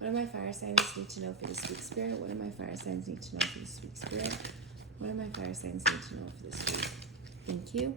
What do my fire signs need to know for this week, Spirit? What do my fire signs need to know for this week, Spirit? What do my fire signs need to know for this week? Thank you.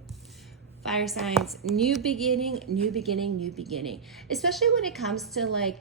Fire signs, new beginning, new beginning, new beginning. Especially when it comes to like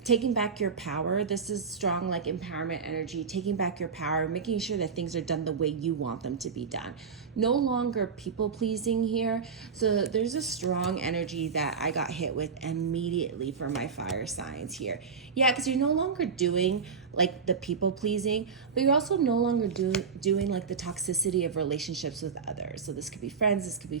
taking back your power. This is strong like empowerment energy, taking back your power, making sure that things are done the way you want them to be done. No longer people pleasing here. So there's a strong energy that I got hit with immediately for my fire signs here. Yeah, because you're no longer doing like the people pleasing, but you're also no longer doing like the toxicity of relationships with others. So this could be friends, this could be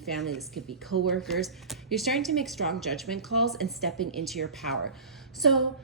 family, this could be coworkers. You're starting to make strong judgment calls and stepping into your power. So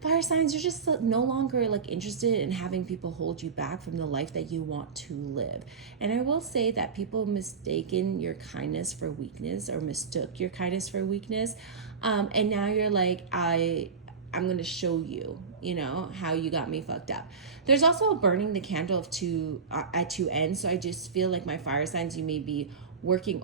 fire signs, you're just no longer like interested in having people hold you back from the life that you want to live. And I will say that people mistaken your kindness for weakness, or mistook your kindness for weakness. And now you're like, I'm going to show you, you know, how you got me fucked up. There's also a burning the candle of at two ends. So I just feel like my fire signs, you may be working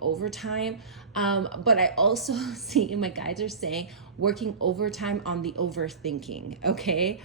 overtime. But I also see, my guides are saying, working overtime on the overthinking, okay?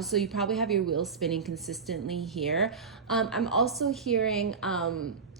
So you probably have your wheels spinning consistently here. I'm also hearing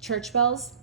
church bells.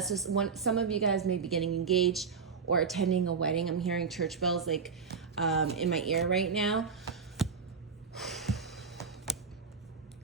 Some of you guys may be getting engaged or attending a wedding. I'm hearing church bells like in my ear right now.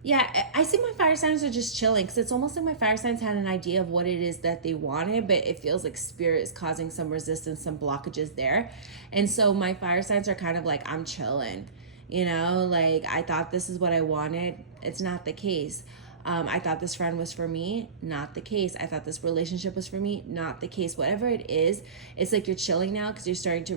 Yeah, I see my fire signs are just chilling, because it's almost like my fire signs had an idea of what it is that they wanted, but it feels like spirit is causing some resistance, some blockages there. And so my fire signs are kind of like, I'm chilling, you know, like I thought this is what I wanted. It's not the case. I thought this friend was for me, not the case. I thought this relationship was for me, not the case. Whatever it is, it's like you're chilling now because you're starting to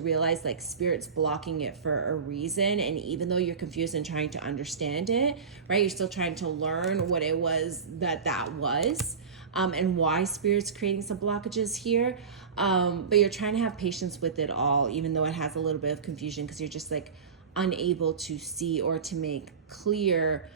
realize like spirit's blocking it for a reason. And even though you're confused and trying to understand it, right, you're still trying to learn what it was that was, and why spirit's creating some blockages here. But you're trying to have patience with it all, even though it has a little bit of confusion, because you're just like unable to see or to make clear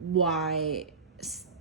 why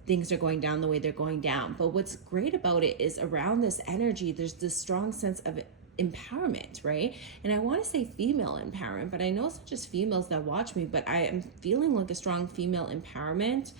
things are going down the way they're going down. But what's great about it is around this energy, there's this strong sense of empowerment, right? And I want to say female empowerment, but I know it's not just females that watch me, but I am feeling like a strong female empowerment.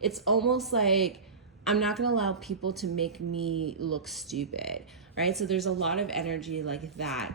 It's almost like I'm not going to allow people to make me look stupid, right? So there's a lot of energy like that.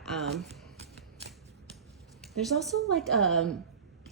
There's also like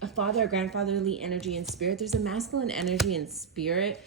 a father or grandfatherly energy and spirit. There's a masculine energy and spirit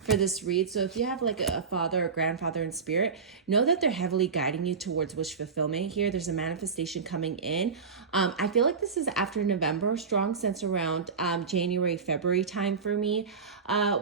for this read. So if you have like a father or grandfather in spirit, know that they're heavily guiding you towards wish fulfillment here. There's a manifestation coming in. I feel like this is after November, strong sense around January, February time for me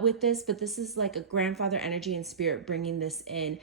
with this, but this is like a grandfather energy and spirit bringing this in.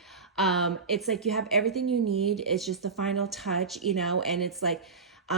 It's like you have everything you need. It's just the final touch, you know, and it's like,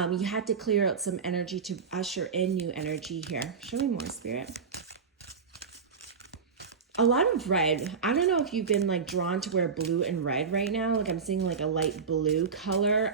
you had to clear out some energy to usher in new energy here. Show me more, spirit. A lot of red. I don't know if you've been like drawn to wear blue and red right now. Like I'm seeing like a light blue color,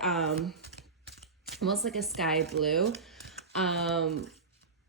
almost like a sky blue,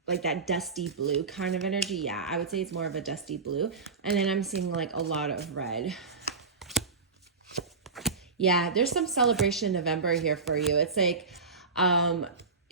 like that dusty blue kind of energy. Yeah, I would say it's more of a dusty blue. And then I'm seeing like a lot of red. Yeah, there's some celebration in November here for you. It's like,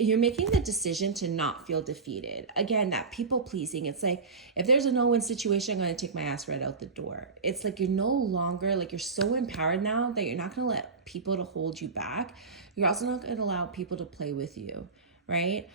you're making the decision to not feel defeated. Again, that people pleasing. It's like, if there's a no-win situation, I'm going to take my ass right out the door. It's like you're no longer, like you're so empowered now that you're not going to let people to hold you back. You're also not going to allow people to play with you, right?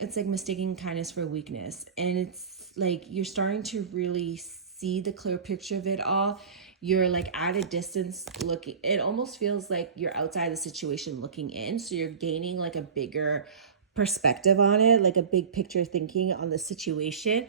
It's like mistaking kindness for weakness. And it's like you're starting to really see the clear picture of it all. You're like at a distance looking. It almost feels like you're outside the situation looking in. So you're gaining like a bigger perspective on it, like a big picture thinking on the situation.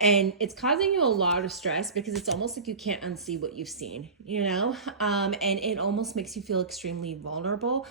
And it's causing you a lot of stress because it's almost like you can't unsee what you've seen, you know? And it almost makes you feel extremely vulnerable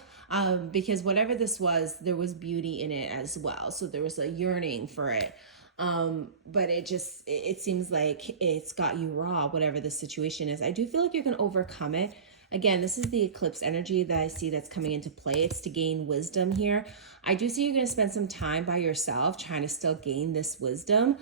because whatever this was, there was beauty in it as well. So there was a yearning for it. But it seems like it's got you raw, whatever the situation is. I do feel like you can overcome it. Again, this is the eclipse energy that I see that's coming into play. It's to gain wisdom here. I do see you're going to spend some time by yourself trying to still gain this wisdom.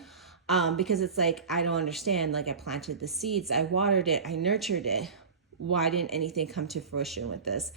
Because it's like, I don't understand. Like I planted the seeds, I watered it, I nurtured it. Why didn't anything come to fruition with this?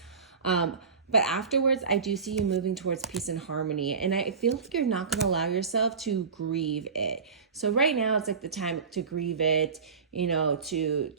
But afterwards, I do see you moving towards peace and harmony. And I feel like you're not going to allow yourself to grieve it. So right now, it's like the time to grieve it, you know, to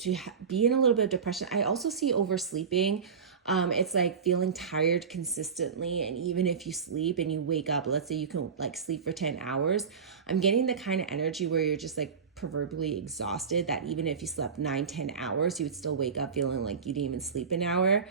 be in a little bit of depression. I also see oversleeping. It's like feeling tired consistently. And even if you sleep and you wake up, let's say you can like sleep for 10 hours, I'm getting the kind of energy where you're just like proverbially exhausted, that even if you slept 9-10 hours, you would still wake up feeling like you didn't even sleep an hour.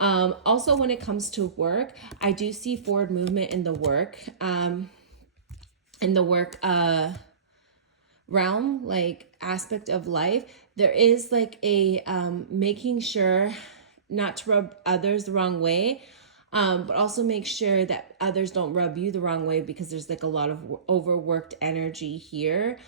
Also, when it comes to work, I do see forward movement in the work, realm, like aspect of life. There is like a making sure not to rub others the wrong way, but also make sure that others don't rub you the wrong way, because there's like a lot of overworked energy here.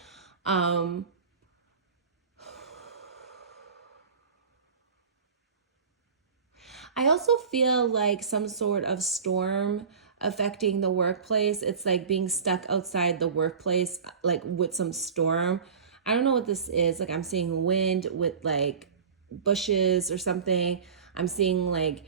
I also feel like some sort of storm affecting the workplace. It's like being stuck outside the workplace, like with some storm. I don't know what this is. Like I'm seeing wind with like bushes or something. I'm seeing like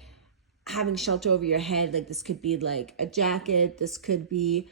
having shelter over your head. Like this could be like a jacket. This could be,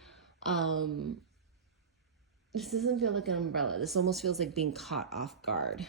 this doesn't feel like an umbrella. This almost feels like being caught off guard.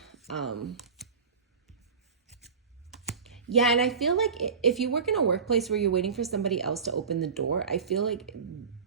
Yeah, and I feel like if you work in a workplace where you're waiting for somebody else to open the door, I feel like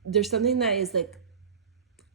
there's something that is like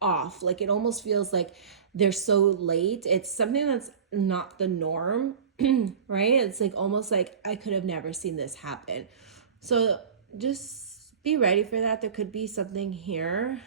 off. Like it almost feels like they're so late. It's something that's not the norm, right? It's like almost like I could have never seen this happen. So just be ready for that. There could be something here.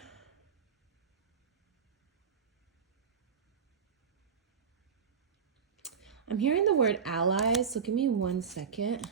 I'm hearing the word allies, so give me 1 second.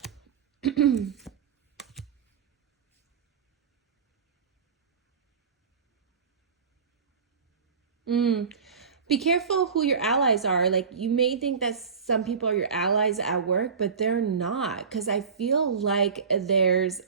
Be careful who your allies are. Like you may think that some people are your allies at work, but they're not. Because I feel like there's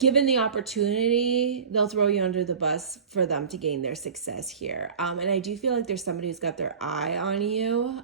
given the opportunity, they'll throw you under the bus for them to gain their success here. And I do feel like there's somebody who's got their eye on you.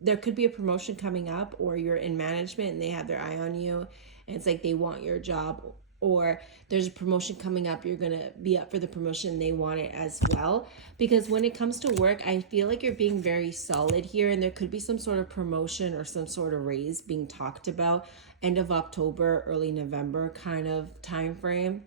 There could be a promotion coming up, or you're in management and they have their eye on you, and it's like they want your job, or there's a promotion coming up, you're gonna be up for the promotion, they want it as well. Because when it comes to work, I feel like you're being very solid here, and there could be some sort of promotion or some sort of raise being talked about end of October, early November kind of time frame.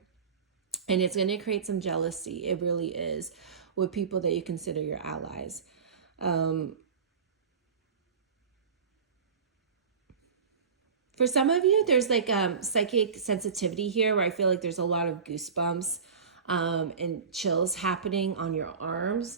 And it's going to create some jealousy. It really is, with people that you consider your allies. For some of you, there's like psychic sensitivity here, where I feel like there's a lot of goosebumps and chills happening on your arms.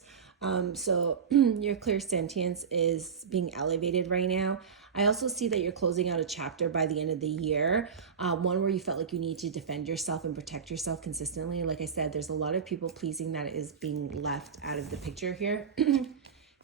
So your clairsentience is being elevated right now. I also see that you're closing out a chapter by the end of the year, one where you felt like you need to defend yourself and protect yourself consistently. Like I said, there's a lot of people pleasing that is being left out of the picture here. Can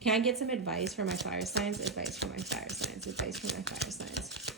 I get some advice for my fire signs? Advice for my fire signs. Advice for my fire signs.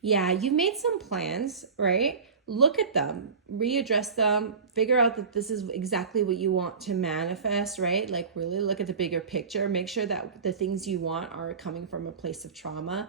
Yeah, you've made some plans, right? Look at them, readdress them, figure out that this is exactly what you want to manifest, right? Like really look at the bigger picture. Make sure that the things you want are coming from a place of trauma.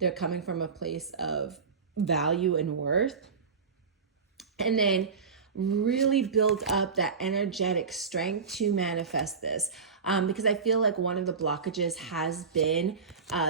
They're coming from a place of value and worth. And then really build up that energetic strength to manifest this. Because I feel like one of the blockages has been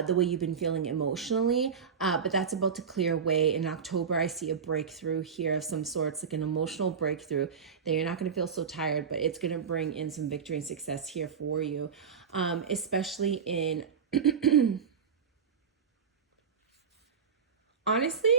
the way you've been feeling emotionally, but that's about to clear away. In October, I see a breakthrough here of some sorts, like an emotional breakthrough that you're not going to feel so tired, but it's going to bring in some victory and success here for you, especially in honestly,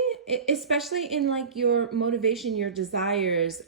especially in like your motivation, your desires,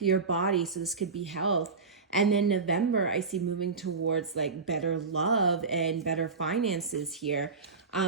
your body. So this could be health. And then November, I see moving towards like better love and better finances here.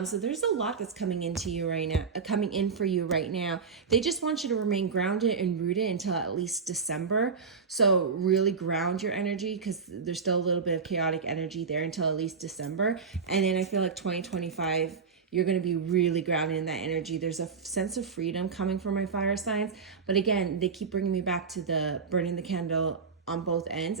So there's a lot that's coming into you right now, coming in for you right now. They just want you to remain grounded and rooted until at least December. So really ground your energy, because there's still a little bit of chaotic energy there until at least December. And then I feel like 2025, you're going to be really grounded in that energy. There's a sense of freedom coming from my fire signs. But again, they keep bringing me back to the burning the candle on both ends,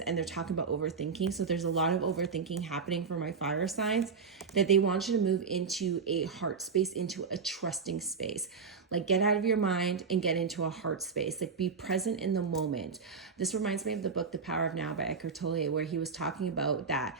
and they're talking about overthinking. So there's a lot of overthinking happening for my fire signs, that they want you to move into a heart space, into a trusting space. Like, get out of your mind and get into a heart space. Like, be present in the moment. This reminds me of the book The Power of Now by Eckhart Tolle, where he was talking about that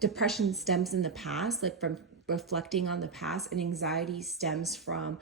depression stems in the past, like from reflecting on the past, and anxiety stems from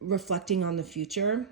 reflecting on the future,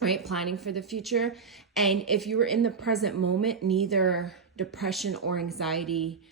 right? Planning for the future. And if you were in the present moment, neither depression or anxiety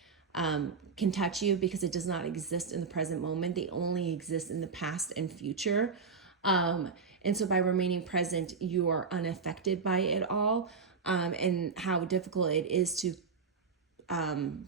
can touch you, because it does not exist in the present moment. They only exist in the past and future. And so by remaining present, you are unaffected by it all. And how difficult it is to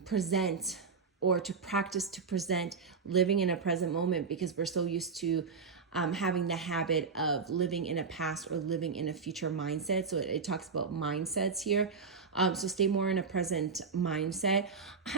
present, or to practice to present living in a present moment, because we're so used to having the habit of living in a past or living in a future mindset. So it talks about mindsets here. So stay more in a present mindset.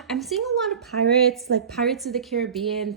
I'm seeing a lot of pirates, like Pirates of the Caribbean,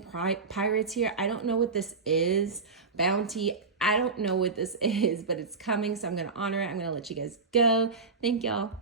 pirates here. I don't know what this is. Bounty. I don't know what this is, but it's coming. So I'm going to honor it. I'm going to let you guys go. Thank y'all.